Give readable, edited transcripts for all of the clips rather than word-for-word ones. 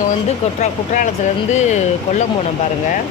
நாங்கள் வந்து குற்றாலத்துலேருந்து கொல்லம் போனோம் பாருங்கள்.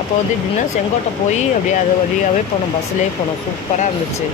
அப்போ வந்து எப்படின்னா செங்கோட்டை போய் அப்படியே அது வழியாகவே போனோம், பஸ்ஸுலேயே போனோம். சூப்பராக இருந்துச்சு.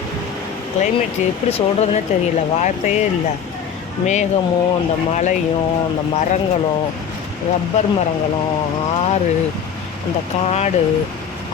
கிளைமேட் எப்படி சொல்கிறதுனே தெரியல, வார்த்தையே இல்லை. மேகமும் அந்த மலையும் அந்த மரங்களும் ரப்பர் மரங்களும் ஆறு அந்த காடு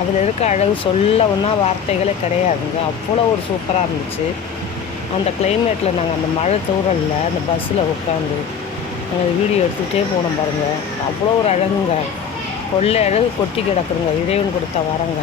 அதில் இருக்க அழகு சொல்லவுன்னா வார்த்தைகளே கிடையாதுங்க. அவ்வளோ ஒரு சூப்பராக இருந்துச்சு. அந்த கிளைமேட்டில் நாங்கள் அந்த மழை தூரலில் அந்த பஸ்ஸில் உட்காந்து நாங்கள் வீடியோ எடுத்துகிட்டே போனோம் பாருங்கள். அவ்வளோ ஒரு அழகுங்க, கொள்ளை அழகு கொட்டி கிடக்குதுங்க. இறைவன் கொடுத்த வரங்க.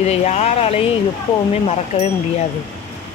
இதை யாராலையும் எப்போவுமே மறக்கவே முடியாது.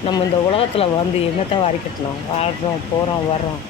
நம்ம இந்த உலகத்தில் வந்து என்னத்தை வாரிக்கட்டணும், வாழ்கிறோம் போகிறோம் வர்றோம்.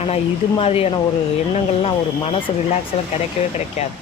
ஆனால் இது மாதிரியான ஒரு எண்ணங்கள்லாம் ஒரு மனசு ரிலாக்ஸ்லாம் கிடைக்கவே கிடைக்காது.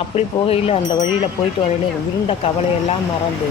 அப்படி போகையில் அந்த வழியில் போயிட்டு வரையில இருந்த கவலையெல்லாம் மறந்து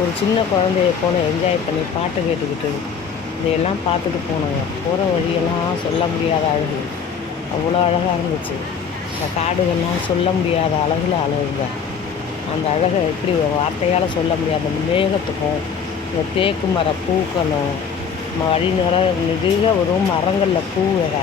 ஒரு சின்ன குழந்தைய போல என்ஜாய் பண்ணி பாட்டு கேட்டுக்கிட்டு இதையெல்லாம் பார்த்துட்டு போனோங்க. போகிற வழியெல்லாம் சொல்ல முடியாத அழகு, அவ்வளோ அழகாக இருந்துச்சு. இந்த காடுகள்லாம் சொல்ல முடியாத அழகில் அழகுங்க. அந்த அழகை எப்படி வார்த்தையால் சொல்ல முடியாது. அந்த மேகத்துக்கும் இந்த தேக்கு மர பூக்களும் வழி நெடுக வரும் மரங்களில் பூ வேற,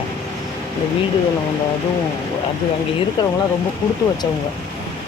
இந்த வீடுகளும் அந்த அதுவும் அது அங்கே இருக்கிறவங்களாம் ரொம்ப கொடுத்து வச்சவங்க.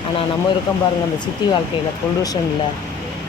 ஆனால் நம்ம இருக்கோம் பாருங்கள், அந்த சிட்டி வாழ்க்கையில் பொல்யூஷனில்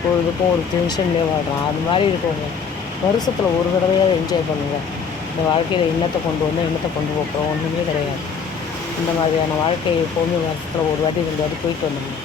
பொழுதுக்கும் ஒரு டென்ஷன்லேயே வாழ்கிறோம். அது மாதிரி இருக்கவங்க வருஷத்தில் ஒரு தடவையாக என்ஜாய் பண்ணுங்கள். இந்த வாழ்க்கையில் இன்னத்தை கொண்டு வந்தால் இன்னத்தை கொண்டு போகிறோம் ஒன்றுமே கிடையாது. இந்த மாதிரியான வாழ்க்கையை எப்போவுமே வருஷத்தில் ஒரு வாட்டி 2 வாட்டி போயிட்டு வந்தோம்னா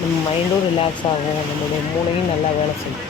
நம்ம மைண்டும் ரிலாக்ஸ் ஆகும், நம்மளுடைய மூளையும் நல்லா வேலை செய்யும்.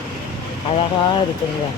அழகாக இருக்குதுங்க.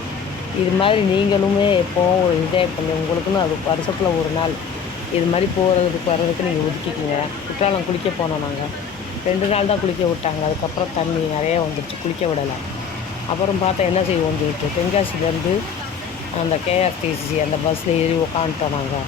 இது மாதிரி நீங்களுமே எப்போவும் ஒரு என்ஜாய் பண்ணி உங்களுக்குன்னு அது வருஷத்தில் ஒரு நாள் இது மாதிரி போகிறதுக்கு வர்றதுக்கு நீங்கள் ஒதுக்கிக்கிங்க. குற்றாலம் குளிக்க போனோம் நாங்கள். 2 நாள் தான் குளிக்க விட்டாங்க. அதுக்கப்புறம் தண்ணி நிறையா வந்துடுச்சு, குளிக்க விடலை. அப்புறம் பார்த்தா என்ன செய்வோம் சொல்லிட்டு தென்காசிலேருந்து அந்த கேஆர்டிசி அந்த பஸ்ஸில் ஏறி உக்காந்துட்டோம். நாங்கள்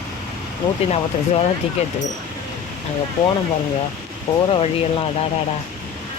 145 ரூபா தான் டிக்கெட்டு. அங்கே போனோம் பாருங்கள். போகிற வழியெல்லாம் அடாடாடா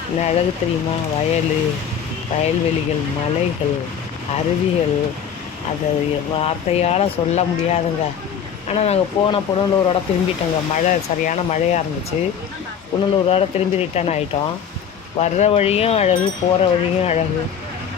என்ன அழகு தெரியுமா. வயல்வெளிகள், மலைகள், அருவிகள், அதை வார்த்தையால் சொல்ல முடியாதுங்க. ஆனால் நாங்கள் போன புனலூரோட திரும்பிட்டோங்க. மழை சரியான மழையாக இருந்துச்சு. புனலூரோட திரும்பி ரிட்டர்ன் ஆகிட்டோம். வர்ற வழியும் அழகு, போகிற வழியும் அழகு.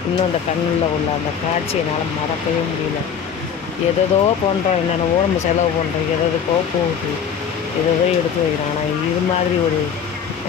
இன்னும் அந்த கண்ணில் உள்ள அந்த காட்சி என்னால் மறக்கவே முடியல. எதோ பண்ணுறோம், என்னென்னவோ நம்ம செலவு பண்ணுறோம், எதுக்கோ போகுது, எதோ எடுத்து வைக்கிறோம். ஆனால் இது மாதிரி ஒரு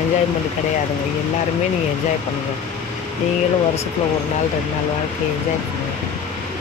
என்ஜாய்மெண்ட் கிடையாதுங்க. எல்லாருமே நீங்கள் என்ஜாய் பண்ணுங்கள். நீங்களும் வருஷத்தில் ஒரு நாள் 2 நாள் வாழ்க்கையை என்ஜாய் பண்ணுங்கள்.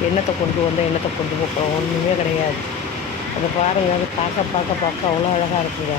எண்ணத்தை கொண்டு வந்தால் எண்ணத்தை கொண்டு போகிறோம் ஒன்றுமே கிடையாது. அதை பாருங்கள், அது பார்க்க அவ்வளோ அழகாக இருக்குங்க.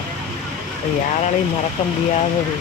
அது யாராலையும் மறக்க முடியாதது.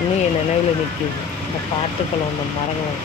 இன்னும் என் நினைவில் நிற்கிது. அந்த பாட்டுக்களும் அந்த மரங்களும்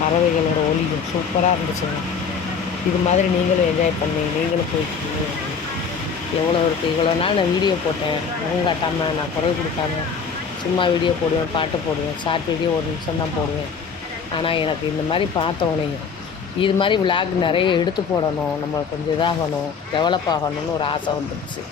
பறவைகளோட ஒலியும் சூப்பராக இருந்துச்சுங்க. இது மாதிரி நீங்களும் என்ஜாய் பண்ணி நீங்களும் போயிட்டு எவ்வளோ இருக்குது. இவ்வளோ நாள் நான் வீடியோ போட்டேன், முகம் காட்டாமல், நான் குரல் கொடுக்காம சும்மா வீடியோ போடுவேன், பாட்டு போடுவேன், ஷார்ட் வீடியோ 1 நிமிஷம் தான் போடுவேன். ஆனால் எனக்கு இந்த மாதிரி பார்த்தவனையும் இது மாதிரி விளாக் நிறைய எடுத்து போடணும், நம்ம கொஞ்சம் இதாகணும், டெவலப் ஆகணும்னு ஒரு ஆசை வந்துடுச்சு.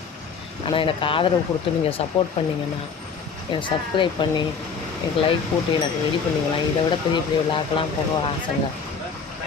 ஆனால் எனக்கு ஆதரவு கொடுத்து நீங்கள் சப்போர்ட் பண்ணிங்கன்னா, எனக்கு சப்ஸ்கிரைப் பண்ணி எனக்கு லைக் போட்டு எனக்கு ரெடி பண்ணிக்கலாம். இதை விட பெரிய பெரிய விளாக்லாம் போக ஆசைங்க.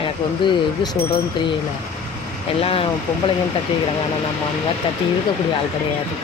எனக்கு வந்து எப்படி சொல்கிறதுன்னு தெரியல. எல்லாம் பொம்பளைங்கன்னு தட்டி இருக்கிறாங்க. ஆனால் நம்ம அந்த மாதிரி தட்டி இருக்கக்கூடிய ஆள் கிடையாது.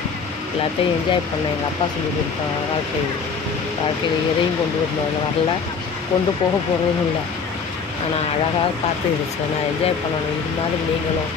எல்லாத்தையும் என்ஜாய் பண்ணேன். எங்கள் அப்பா சொல்லி கொடுத்த வாழ்க்கையில் எதையும் கொண்டு வரல, கொண்டு போக போகிறதும் இல்லை. ஆனால் அழகாக பார்த்து இருந்துச்சு. நான் என்ஜாய் பண்ணணும். இது மாதிரி நீங்களும்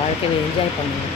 வாழ்க்கையில் என்ஜாய் பண்ணுங்கள்.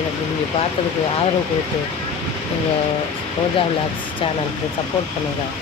எனக்கு நீங்கள் பார்த்ததுக்கு ஆதரவு கொடுத்து எங்கள் ரோஜா விளாக்ஸ் சேனலுக்கு சப்போர்ட் பண்ணுங்கள்.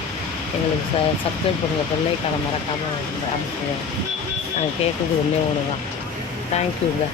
எங்களுக்கு சப்ஸ்கிரைப் பண்ணுங்கள். பெல்லைக்கான மறக்காமல் அமைச்சுங்க. நாங்கள் கேட்குறது ஒன்றே ஒன்று தான். தேங்க்யூங்க.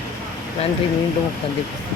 நன்றி. மீண்டும் சந்திப்போம்.